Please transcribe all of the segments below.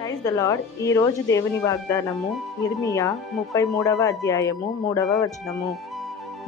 Praise the lord. ఈరోజు దేవుని వాగ్దానము ఇర్మియా 33వ అధ్యాయము 3వ వచనము.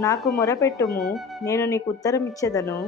నాకు మొరపెట్టుము, నేను నీకు ఉత్తరమిచ్చెదను.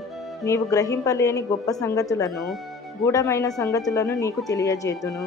నీవు గ్రహింపలేని గొప్ప సంగతులను, ಗೂಢమైన ಸಂಗతులను నీకు ತಿಳಿಯಜೇತುನು.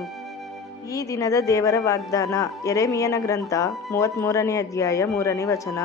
ಈ ದಿನದ ದೇವರ ವಾಗ್ದಾನ ಯೆರೆಮೀಯನ ಗ್ರಂಥ 33ನೇ ಅಧ್ಯಾಯ 3ನೇ ವಚನ.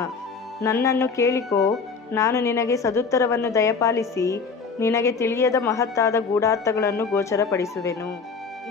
ನನ್ನನ್ನು ಕೇಳಿಕೋ, ನಾನು ನಿನಗೆ ಸದುತ್ತರವನ್ನು ದಯಪಾಲಿಸಿ ನಿನಗೆ ತಿಳಿಯದ ಮಹತ್ತಾದ ಗೂಢಾರ್ಥಗಳನ್ನು ಗೋಚರಪಡಿಸುವೆನು.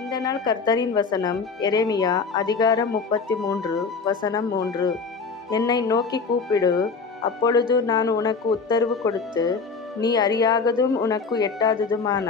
இந்த நாள் கர்த்தரின் வசனம் எரேமியா அதிகாரம் 33 வசனம் 3. என்னை நோக்கி கூப்பிடு, அப்பொழுது நான் உனக்கு உத்தரவு கொடுத்து நீ அறியாததும் உனக்கு எட்டாததுமான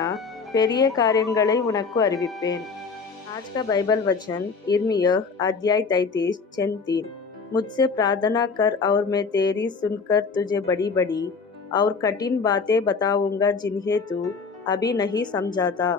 பெரிய காரியங்களை உனக்கு அறிவிப்பேன். आज का बाइबल वचन इर्मिया अध्याय 33:3. मुझसे प्रार्थना कर और मैं तेरी सुनकर तुझे बड़ी बड़ी और कठिन बातें बताऊंगा जिन्हें तू अभी नहीं समझाता.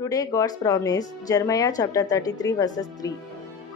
Today God's promise, Jeremiah chapter 33 verses 3.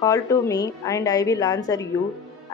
Call to me and I will answer you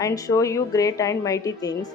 and show you great and mighty things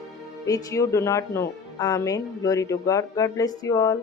which you do not know. Amen. Glory to God. God bless you all.